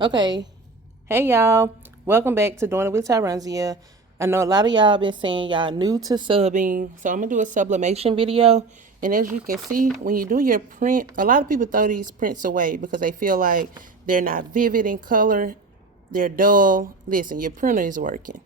Okay, hey y'all, welcome back to Doing It with Tyranzia. I know a lot of y'all been saying y'all new to subbing, so I'm gonna do a sublimation video. And as you can see, when you do your print, a lot of people throw these prints away because they feel like they're not vivid in color, they're dull. Listen, your printer is working.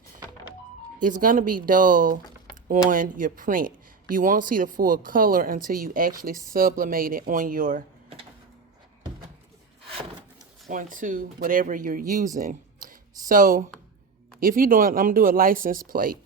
It's gonna be dull on your print. You won't see the full color until you actually sublimate it on your onto whatever you're using. So if you're doing, I'm gonna do a license plate.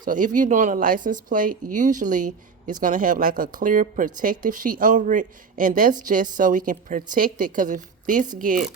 So if you're doing a license plate, usually it's gonna have like a clear protective sheet over it, and that's just so we can protect it. Because if this get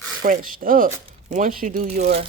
scratched up, once you do your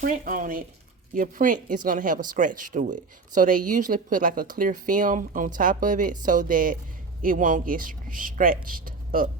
print on it, your print is gonna have a scratch through it. So they usually put like a clear film on top of it so that it won't get scratched up.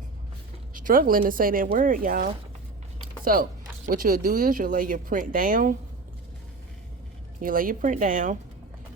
Struggling to say that word, y'all. So what you'll do is you'll lay your print down. You lay your print down.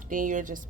Then you'll just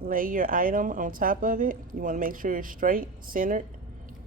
lay your item on top of it. You want to make sure it's straight, centered,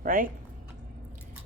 right?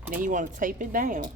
Then you want to tape it down.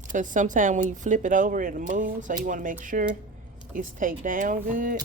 Because sometimes when you flip it over, it'll move. So you want to make sure it's taped down good.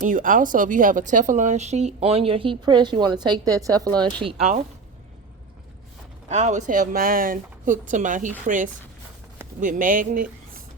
And you also, if you have a Teflon sheet on your heat press, you want to take that Teflon sheet off. I always have mine hooked to my heat press with magnets.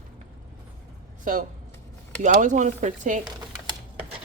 So you always want to protect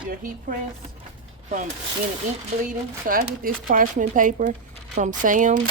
your heat press from any ink bleeding. So I get this parchment paper from Sam's.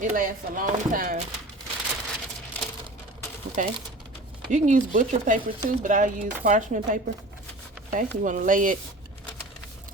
It lasts a long time. Okay. You can use butcher paper too, but I use parchment paper. Okay, you want to lay it.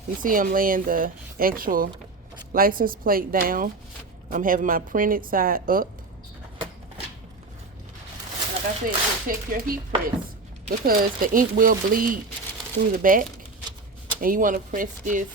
You see I'm laying the actual license plate down. I'm having my printed side up. Like I said, protect your heat press because the ink will bleed through the back. And you want to press this.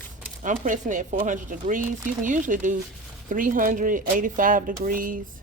I'm pressing at 400 degrees. You can usually do 385 degrees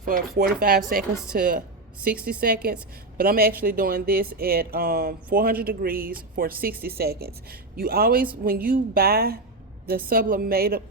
for 45 seconds to 60 seconds, but I'm actually doing this at 400 degrees for 60 seconds. You always, when you buy the sublimatable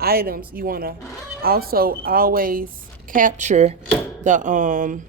items, you want to also always capture the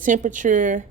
temperature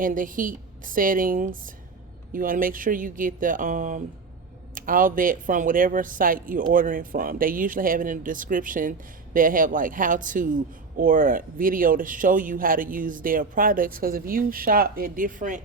and the heat settings. You want to make sure you get the all that from whatever site you're ordering from. They usually have it in the description. They'll have like how to or video to show you how to use their products. Because if you shop at different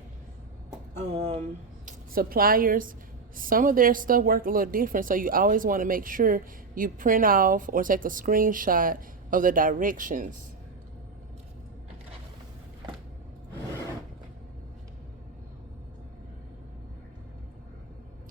suppliers, some of their stuff work a little different. So you always want to make sure you print off or take a screenshot of the directions.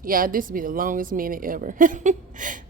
Yeah, this will be the longest minute ever.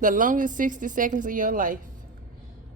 The longest 60 seconds of your life.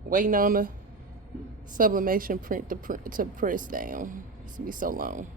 Waiting on the sublimation print to press down. This will be so long.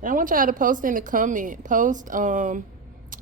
And I want y'all to post in the comment. Post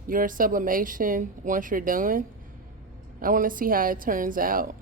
your sublimation once you're done. I want to see how it turns out.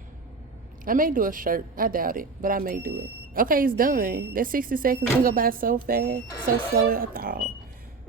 I may do a shirt. I doubt it, but I may do it. Okay, it's done. That 60 seconds can go by so fast, so slow I thought.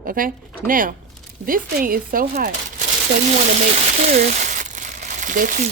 Okay, now this thing is so hot, so you want to make sure that you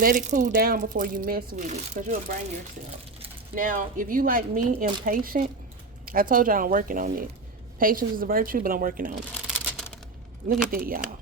let it cool down before you mess with it, because you'll burn yourself. Now, if you like me, impatient, I told y'all I'm working on it. Patience is a virtue, but I'm working on it. Look at that, y'all.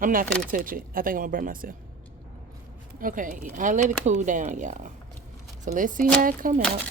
I'm not gonna touch it. I think I'm gonna burn myself. Okay, I let it cool down, y'all. So let's see how it come out.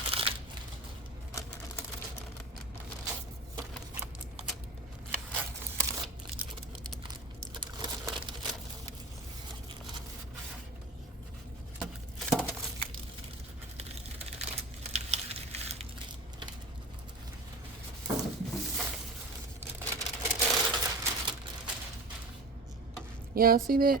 Y'all see that?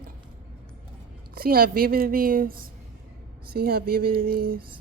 See how vivid it is? See how vivid it is?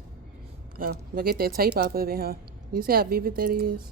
Oh, look at that tape off of it, huh? You see how vivid that is?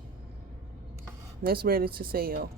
That's ready to sell.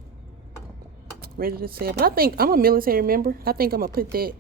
ready to sell. But I think I'm a military member. I think I'm gonna put that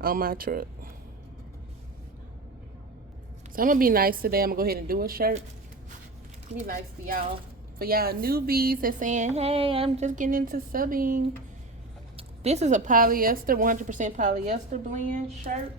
on my truck. So I'm gonna be nice today. I'm gonna go ahead and do a shirt. Be nice to y'all. For y'all newbies that's saying, hey, I'm just getting into subbing. This is a polyester, 100% polyester blend shirt.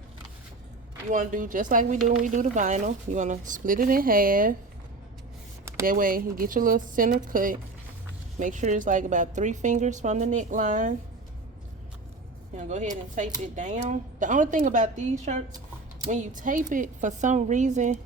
You want to do just like we do when we do the vinyl. You want to split it in half. That way you get your little center cut. Make sure it's like about 3 fingers from the neckline. Now go ahead and tape it down. The only thing about these shirts, when you tape it, for some reason,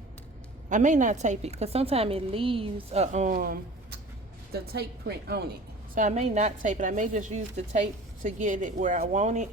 I may not tape it because sometimes it leaves the tape print on it. So I may not tape it. I may just use the tape to get it where I want it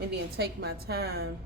and then take my time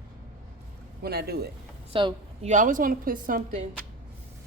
when I do it. So you always want to put something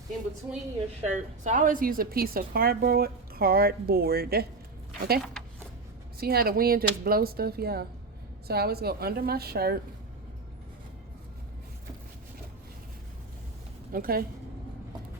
in between your shirt. So I always use a piece of cardboard. Okay? See how the wind just blows stuff, y'all? So I always go under my shirt. Okay?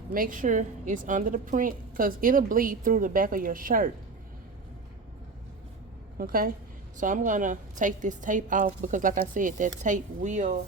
Make sure it's under the print because it'll bleed through the back of your shirt. Okay? So I'm gonna take this tape off because like I said, that tape will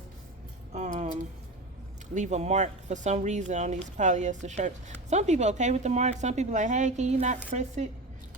leave a mark for some reason on these polyester shirts. Some people okay with the mark. Some people like, hey, can you not press it?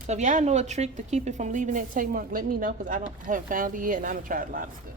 So if y'all know a trick to keep it from leaving that tape mark, let me know because I haven't found it yet and I done tried a lot of stuff.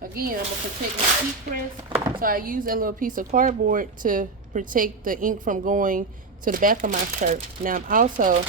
Again, I'm gonna protect my heat press. So I use a little piece of cardboard to protect the ink from going to the back of my shirt. Now I'm also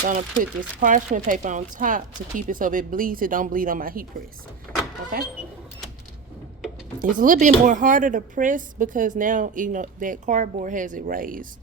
gonna put this parchment paper on top to keep it so if it bleeds, it don't bleed on my heat press. Okay? It's a little bit more harder to press because now, you know, that cardboard has it raised.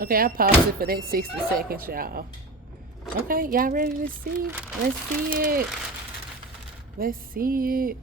Okay, I paused it for that 60 seconds, y'all. Okay, y'all ready to see? Let's see it. Let's see it.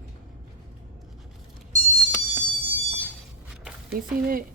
You see that?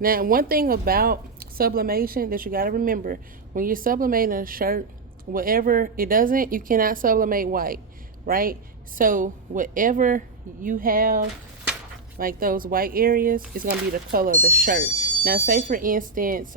Now, one thing about sublimation that you got to remember, when you're sublimating a shirt, whatever it doesn't, you cannot sublimate white, right? So whatever you have, like those white areas, is going to be the color of the shirt. Now, say for instance,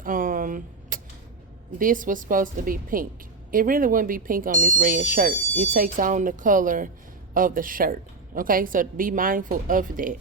this was supposed to be pink. It really wouldn't be pink on this red shirt. It takes on the color of the shirt. Okay, so be mindful of that.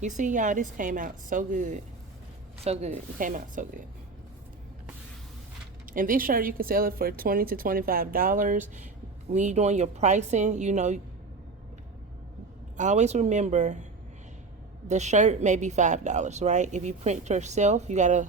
You see, y'all, this came out so good. So good. It came out so good. And this shirt, you can sell it for $20 to $25. When you're doing your pricing, you know, always remember the shirt may be $5, right? If you print yourself, you got to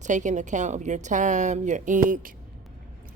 take into account of your time, your ink.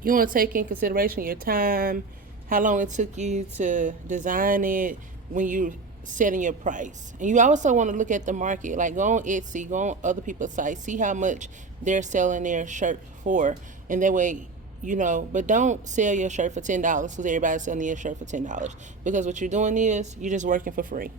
You want to take in consideration your time, how long it took you to design it when you setting your price. And you also want to look at the market, like go on Etsy, go on other people's sites, see how much they're selling their shirt for, and that way, you know, but don't sell your shirt for $10 because everybody's selling your shirt for $10, because what you're doing is you're just working for free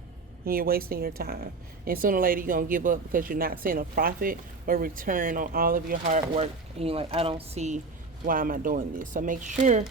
and you're wasting your time, and sooner or later you're gonna give up because you're not seeing a profit or return on all of your hard work, and you're like, I don't see why am I doing this. So make sure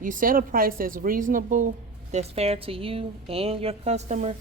you set a price that's reasonable, that's fair to you and your customer.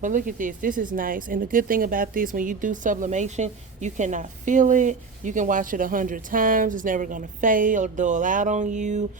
But look at this. This is nice. And the good thing about this, when you do sublimation, you cannot feel it. You can watch it 100 times. It's never going to fade or dull out on you.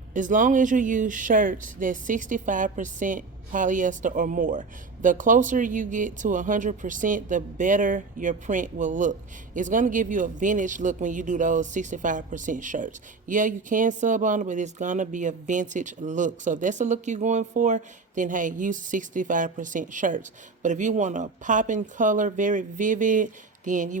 As long as you use shirts that's 65% polyester or more. The closer you get to 100%, the better your print will look. It's going to give you a vintage look when you do those 65% shirts. Yeah, you can sub on it, but it's going to be a vintage look. So if that's the look you're going for, then hey, use 65% shirts. But if you want a popping color, very vivid, then you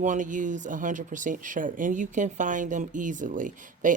want to use 100% shirt, and you can find them easily. They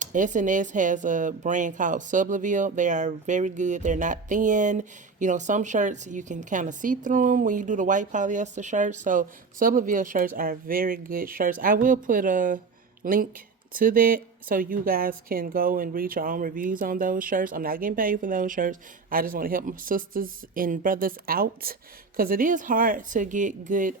S&S has a brand called Sublimate. They are very good. They're not thin. You know, some shirts you can kind of see through them when you do the white polyester shirts. So Sublimate shirts are very good shirts. I will put a link to that so you guys can go and read your own reviews on those shirts. I'm not getting paid for those shirts. I just want to help my sisters and brothers out, because it is hard to get good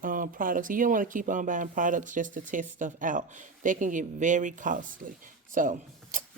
products. You don't want to keep on buying products just to test stuff out. They can get very costly. So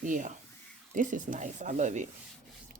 yeah, this is nice. I love it.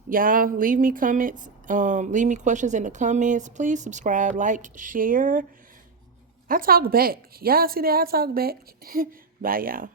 Y'all leave me comments, leave me questions in the comments. Please subscribe, like, share. I talk back. Y'all see that? I talk back. Bye, y'all.